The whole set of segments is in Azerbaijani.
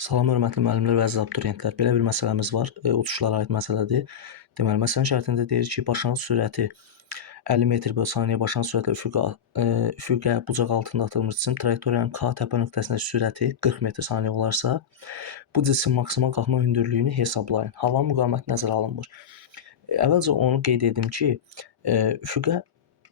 Salam hörmətli müəllimlər və əziz abituriyentlər. Belə bir məsələmiz var. Uçuşlara aid məsələdir. Deməli, məsələnin şərtində deyir ki, başlanğıc sürəti 50 metr bölü saniyə başlanğıc sürətlə üfüqə bucaq altında atılmış cisim trayektoriyanın K təpə nöqtəsindəki sürəti 40 metr saniyə olarsa, bu cisim maksimal qalxma hündürlüyünü hesablayın. Havanın müqaviməti nəzərə alınmır. Əvvəlcə onu qeyd edim ki, üfüqə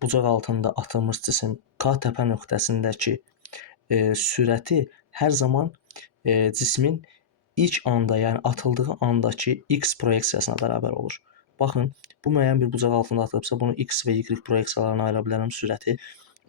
bucaq altında atılmış cisim K təpə nöqtəsindəki sürəti hər zaman cismin ilk anda, yəni atıldığı andakı x proyeksiyasına bərabər olur. Baxın, bu müəyyən bir bucaq altında atılıbsa, bunu x və y proyeksiyalarına ayıra bilərəm sürəti.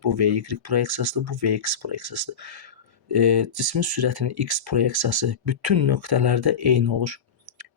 Bu vy proyeksiyasıdır, bu vx proyeksiyasıdır. Cismin sürətinin x proyeksiyası bütün nöqtələrdə eyni olur.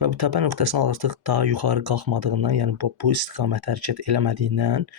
Və bu təpə nöqtəsini artıq daha yuxarı qalxmadığından, yəni bu istiqamət hərəkət eləmədiyindən,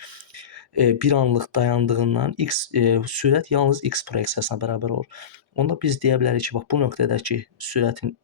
bir anlıq dayandığından sürət yalnız x proyeksiyasına bərabər olur. Onda biz deyə bilərik ki, bax bu nöqtədəki sürətin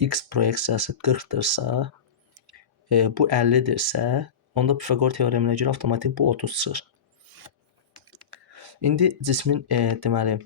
x proyeksiyası 40-dırsa, bu 50-dirsə, onda Pifaqor teoreminə görə avtomatik bu 30 çıxır. İndi cismin deməli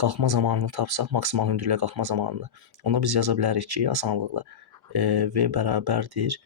qalxma zamanını tapsaq, maksimal hündürlüyə qalxma zamanını, onda biz yaza bilərik ki, asanlıqla v bərabərdir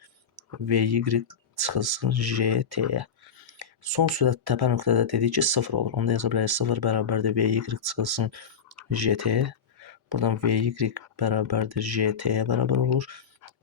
vy çıxılsın j-t-yə. Son sürət təpə nöqtədə dedik ki, 0 olur. Onda yaza bilərik 0 bərabərdir vy çıxılsın j-t. Buradan vy bərabərdir j-t-yə bərabər olur.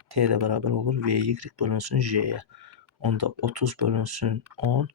T də bərabər olur vy bölünsün j-yə. Onda 30 bölünsün 10,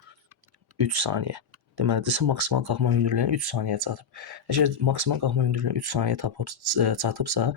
3 saniyə. Deməli, cisim maksimal qalxma hündürlüyünə 3 saniyə çatıb. Əgər maksimal qalxma hündürlüyünə 3 saniyə çatıbsa,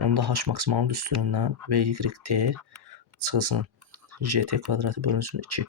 onda h maksimalın üstünündən vy-t çıxılsın j-t kvadratı bölünsün 2.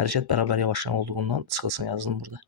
Hərəkət bərabər yavaşlayan olduğundan çıxılsın yazdım burada.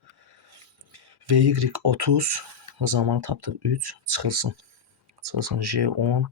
Vy 30, zaman tapdıq 3, çıxılsın j10,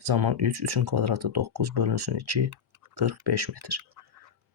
zaman 3, 3-ün kvadratı 9 bölünsün 2, 45 metr.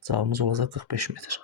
Cavabımız olacaq 45 metr.